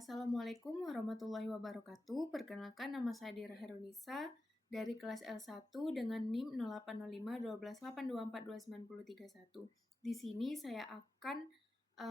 Assalamualaikum warahmatullahi wabarakatuh. Perkenalkan, nama saya Dira Herunisa dari kelas L1 dengan NIM 0805 1282429031. Di sini saya akan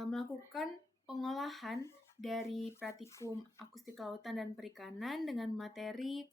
melakukan pengolahan dari praktikum akustik lautan dan perikanan dengan materi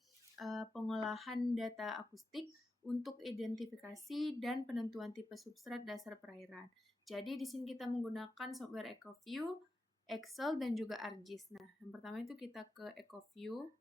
pengolahan data akustik untuk identifikasi dan penentuan tipe substrat dasar perairan. Jadi di sini kita menggunakan software EcoView, Excel, dan juga ArcGIS. Nah, yang pertama itu kita ke EcoView.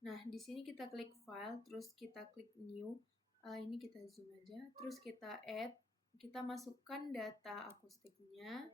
Nah, di sini kita klik File, terus kita klik New. Ini kita zoom aja. Terus kita Add. Kita masukkan data akustiknya.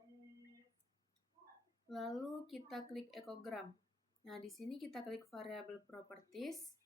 Lalu kita klik Ecogram. Nah, di sini kita klik Variable Properties.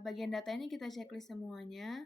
Bagian data ini kita checklist semuanya.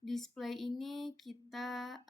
Display ini kita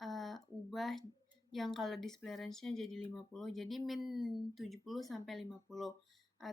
ubah yang kalau display range-nya jadi 50, jadi min 70 sampai 50.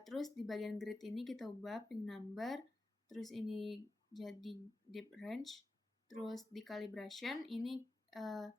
Terus di bagian grid ini kita ubah pin number, terus ini jadi deep range, terus di calibration ini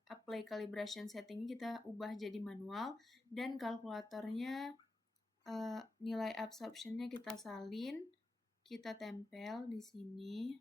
apply calibration setting kita ubah jadi manual, dan kalkulatornya nilai absorption-nya kita salin, kita tempel di sini.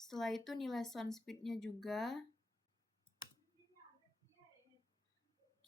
Setelah itu nilai sound speed-nya juga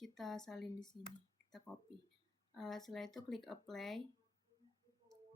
kita salin di sini, kita copy. Setelah itu klik apply.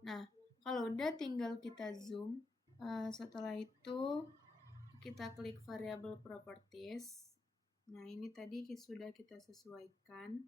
Nah, kalau udah tinggal kita zoom. Setelah itu kita klik variable properties. Nah, ini tadi sudah kita sesuaikan.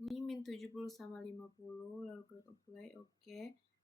Ini min 70 sama 50, lalu klik apply, oke.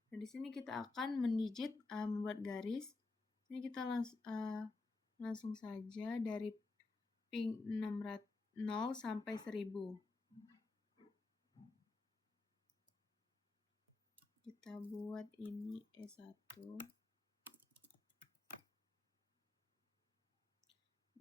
Nah, di sini kita akan mendigit, membuat garis. Ini kita langsung saja dari ping 600 0 sampai 1000. Kita buat ini E1.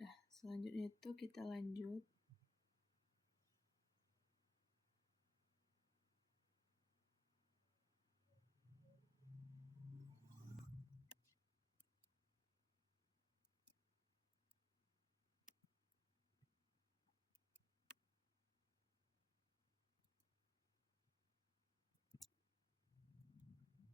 Nah, selanjutnya itu kita lanjut.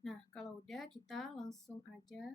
Nah, kalau udah kita langsung aja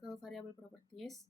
ke variable properties.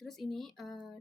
Terus ini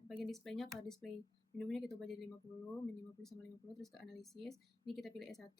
bagian displaynya, kalau display minimumnya kita ubah jadi 50, min 50 sama 50, terus ke analisis. Ini kita pilih E1.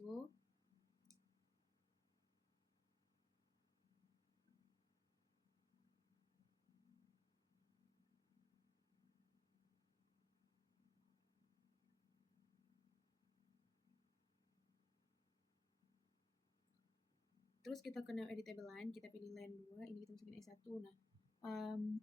Terus kita ke new editable line, kita pilih line 2, ini kita masukin E1. Nah,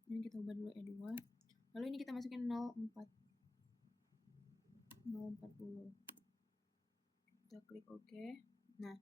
ini kita ubah dulu E2. Lalu ini kita masukin 040. Kita klik OK. Nah,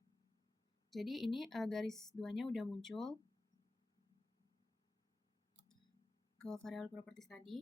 jadi ini garis 2-nya udah muncul ke variabel properties tadi.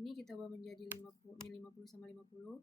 Ini kita ubah menjadi 50, min 50 sama 50.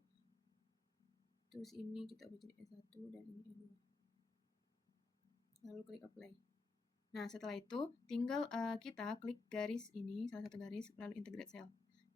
Terus ini kita ubah jadi E1 dan ini E2. Lalu klik apply. Nah, setelah itu tinggal kita klik garis ini, salah satu garis, lalu integrate cell.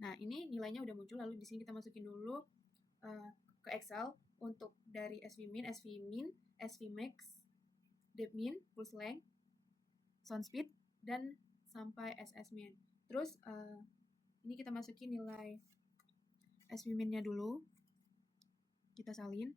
Nah, ini nilainya udah muncul, lalu di sini kita masukin dulu ke Excel untuk dari SVmin, SVmax, depmin, pulse length, sound speed, dan sampai SSmin. Terus ini kita masukin nilai SVmin-nya dulu, kita salin.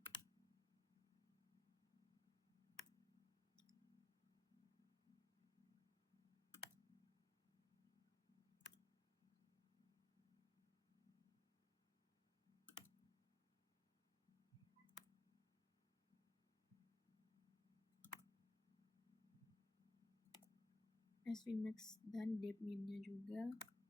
SVmax dan depmin-nya juga.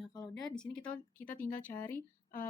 Nah, kalau udah di sini kita tinggal cari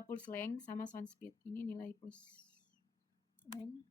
pulse length sama sound speed. Ini nilai pulse length.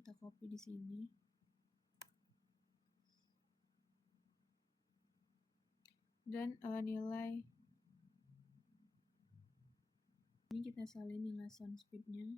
Kita copy di sini. Dan nilai ini kita salin nilai sound speed-nya.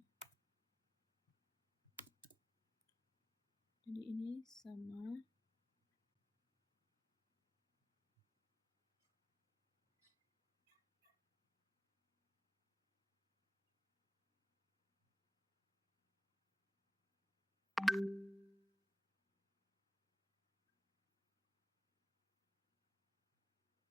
Jadi ini sama.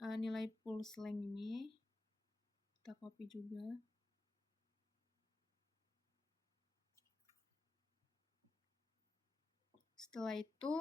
Nah, nilai pulse length ini kita copy juga. Setelah itu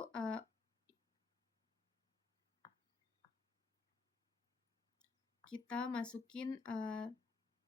kita masukin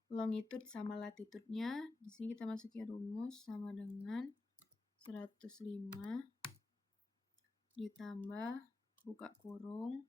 longitude sama latitude-nya. Di sini kita masukin rumus sama dengan 105 ditambah buka kurung.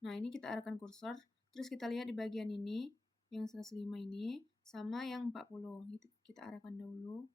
Nah, ini kita arahkan kursor. Terus kita lihat di bagian ini, yang 105 ini, sama yang 40. Kita arahkan dahulu.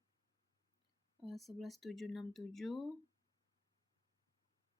11767.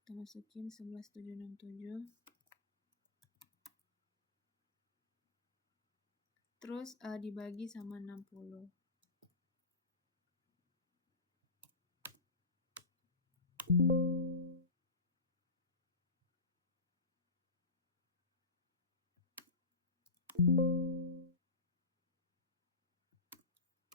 Kita masukin 11767. Terus dibagi sama 60.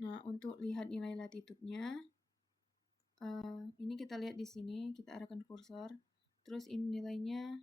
Nah, untuk lihat nilai latitude-nya, ini kita lihat di sini, kita arahkan kursor. Terus ini nilainya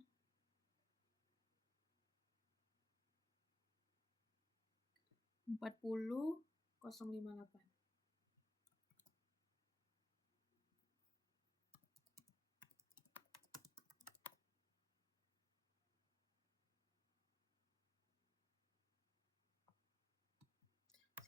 40,058.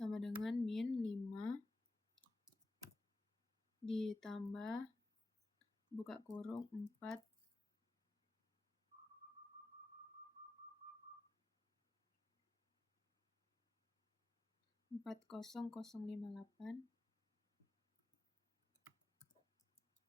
Sama dengan min 5 ditambah buka kurung 4 40058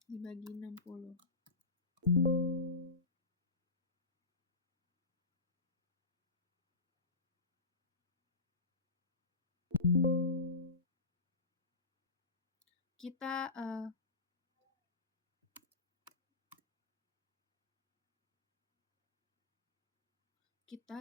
dibagi 60. Kita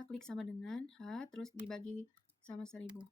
klik sama dengan H, terus dibagi sama 1000.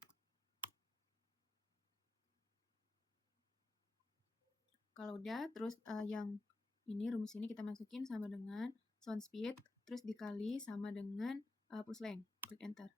Kalau udah, terus yang ini rumus ini kita masukin sama dengan sound speed, terus dikali sama dengan pulse length. Klik enter.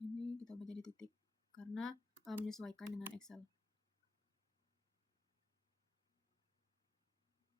Ini kita ubah jadi titik karena menyesuaikan dengan Excel.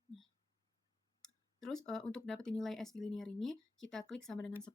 Nah. Terus untuk dapetin nilai SV linear ini, kita klik sama dengan 10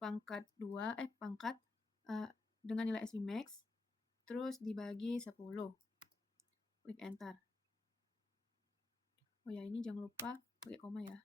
pangkat 2 pangkat dengan nilai SV max, terus dibagi 10. Klik enter. Oh ya, ini jangan lupa pakai koma ya.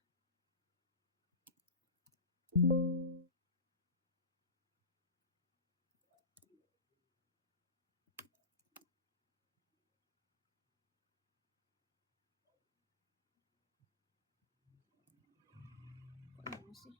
Kok lama sih?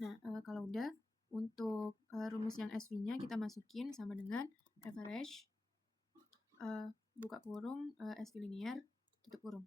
Nah, kalau udah, untuk rumus yang SV-nya kita masukin sama dengan average buka kurung, SV linear, tutup kurung.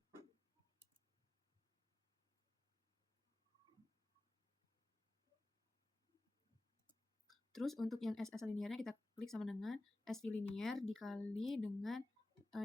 Terus untuk yang SS linearnya kita klik sama dengan SV linear dikali dengan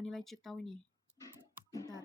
nilai cheat tahu ini. Bentar.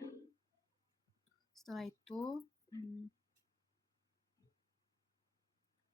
Setelah itu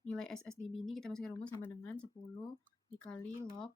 nilai SSDB ini kita masukkan rumus sama dengan 10 dikali log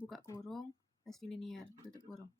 buka kurung SV linear, tutup kurung.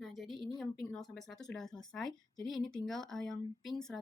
Nah, jadi ini yang ping 0 sampai 100 sudah selesai. Jadi ini tinggal yang ping 100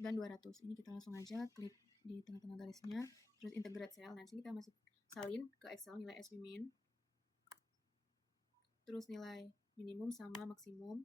dan 200. Ini kita langsung aja klik di tengah-tengah garisnya, terus integrate cell. Nanti kita masuk salin ke Excel nilai SV min, terus nilai minimum sama maksimum.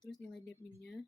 Terus nilai dep min-nya.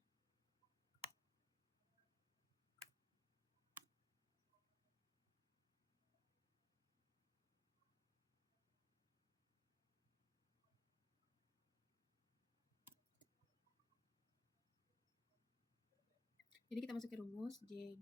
Jadi kita masukin rumus J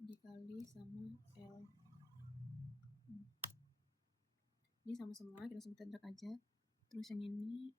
dikali sama L. Ini sama semua, kita langsung drag aja. Terus yang ini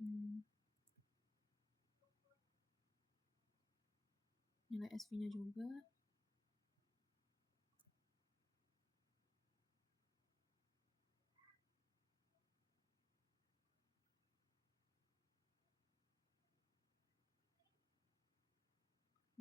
nilai SV-nya juga.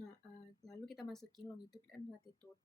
Nah, lalu kita masukin longitude dan latitude.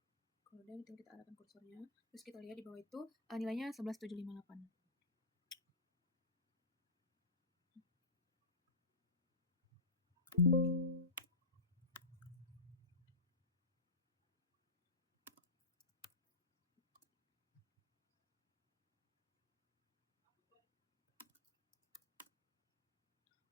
Kalau udah tinggal kita arahkan kursornya. Terus kita lihat di bawah itu nilainya 11758.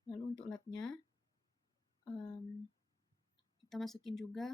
Lalu untuk latnya kita masukin juga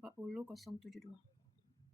40072.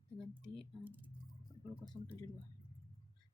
Kita ganti 40072.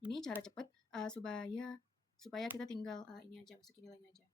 Ini cara cepat supaya kita tinggal ini aja, masukin nilainya aja.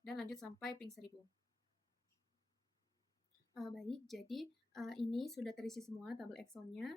Dan lanjut sampai ping 1000. Baik, jadi ini sudah terisi semua tabel Excel-nya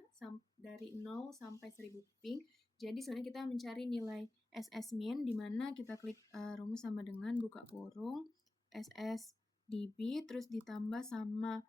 dari 0 sampai 1000 ping. Jadi sebenarnya kita mencari nilai SS min, di mana kita klik rumus sama dengan buka kurung SSDB, terus ditambah sama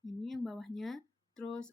ini yang bawahnya, terus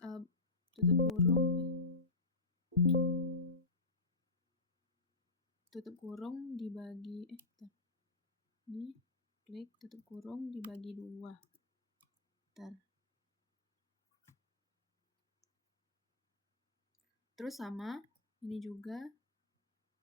tutup kurung dibagi ini klik tutup kurung dibagi 2. Terus sama ini juga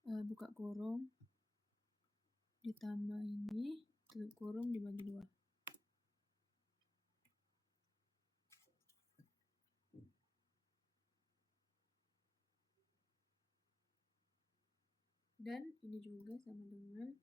buka kurung ditambah ini tutup kurung dibagi 2. Dan ini juga sama dengan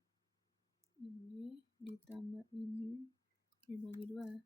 ini ditambah ini dibagi 2.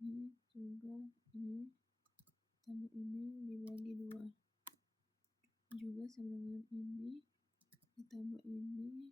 Ini juga ini tambah ini dibagi 2. Juga sama dengan ini ditambah ini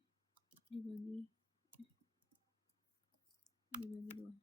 dibagi 2.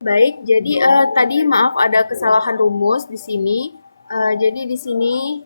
Baik, jadi tadi maaf ada kesalahan rumus di sini. Jadi di sini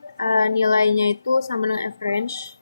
nilainya itu sama dengan average.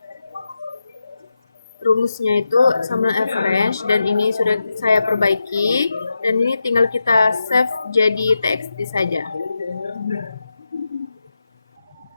Rumusnya itu sama dengan average, dan ini sudah saya perbaiki, dan ini tinggal kita save jadi TXT saja.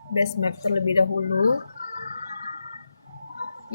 Base map terlebih dahulu.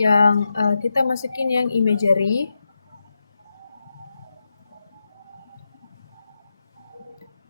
Yang kita masukin yang imagery.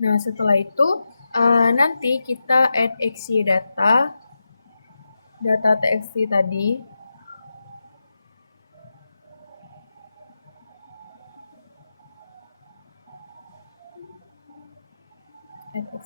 Nah, setelah itu nanti kita add XY data TXT tadi.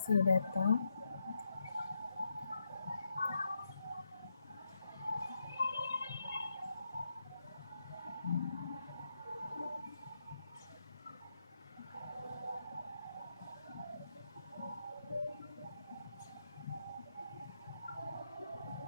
Isi data.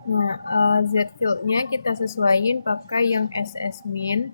Nah, Z field-nya kita sesuaiin pakai yang SSMin.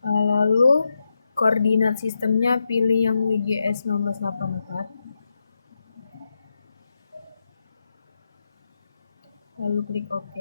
Lalu koordinat sistemnya pilih yang WGS 1984. Lalu klik OK.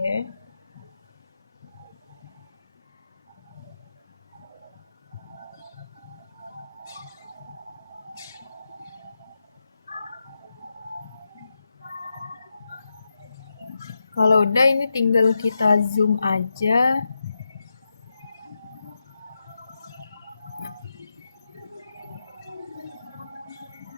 Kalau udah, ini tinggal kita zoom aja.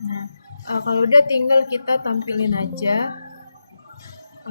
Nah, kalau udah tinggal kita tampilin aja.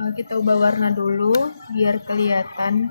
Kita ubah warna dulu biar kelihatan.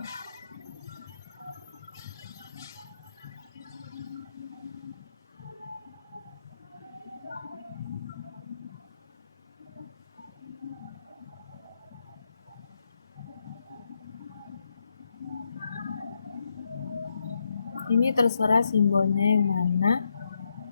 Ini terserah simbolnya yang mana.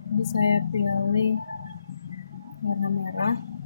Jadi saya pilih warna merah.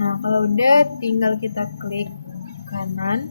Nah, kalau udah tinggal kita klik kanan,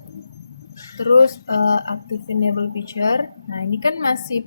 terus aktif enable picture. Nah, ini kan masih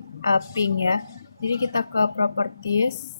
pink ya, jadi kita ke properties.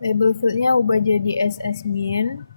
Label fieldnya ubah jadi SSMin,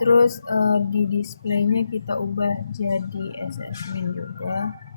terus di displaynya kita ubah jadi SSMin juga.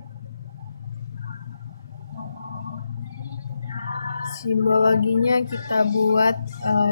Simbologinya kita buat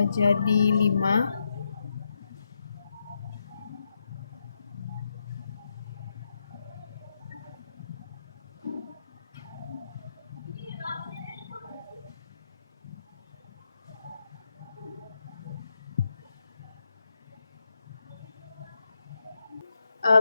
jadi 5.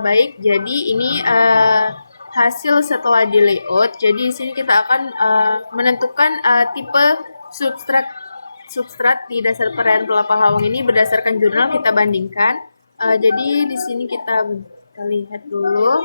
Baik, jadi ini hasil setelah di layout. Jadi di sini kita akan menentukan tipe substrat di dasar perairan Pulau Pahawang ini berdasarkan jurnal kita bandingkan. Jadi di sini kita lihat dulu.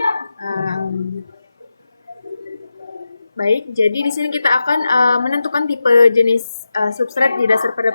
Baik, jadi di sini kita akan menentukan tipe jenis substrat di dasar pada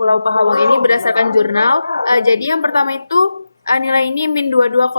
Pulau Pahawang ini berdasarkan jurnal. Jadi yang pertama itu nilai ini min 22,06.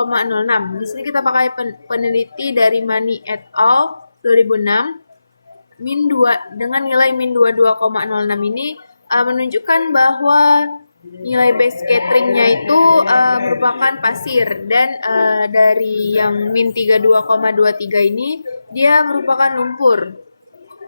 Di sini kita pakai peneliti dari Mani et al. 2006. Dengan nilai min 22,06 ini menunjukkan bahwa nilai base scattering-nya itu merupakan pasir, dan dari yang min 32,23 ini dia merupakan lumpur.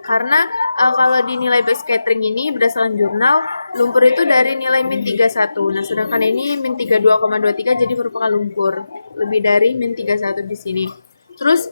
Karena kalau di nilai base scattering ini berdasarkan jurnal, lumpur itu dari nilai min 31. Nah, sedangkan ini min 32,23 jadi merupakan lumpur. Lebih dari min 31 di sini. Terus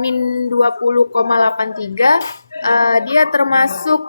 min 20,83 dia termasuk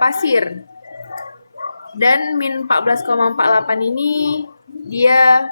pasir. Dan min 14,48 ini dia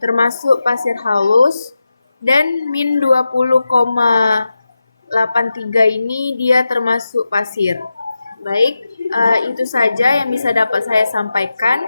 termasuk pasir halus, dan min 20,83 ini dia termasuk pasir. Baik, itu saja yang bisa dapat saya sampaikan.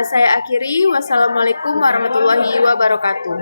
Saya akhiri. Wassalamualaikum warahmatullahi wabarakatuh.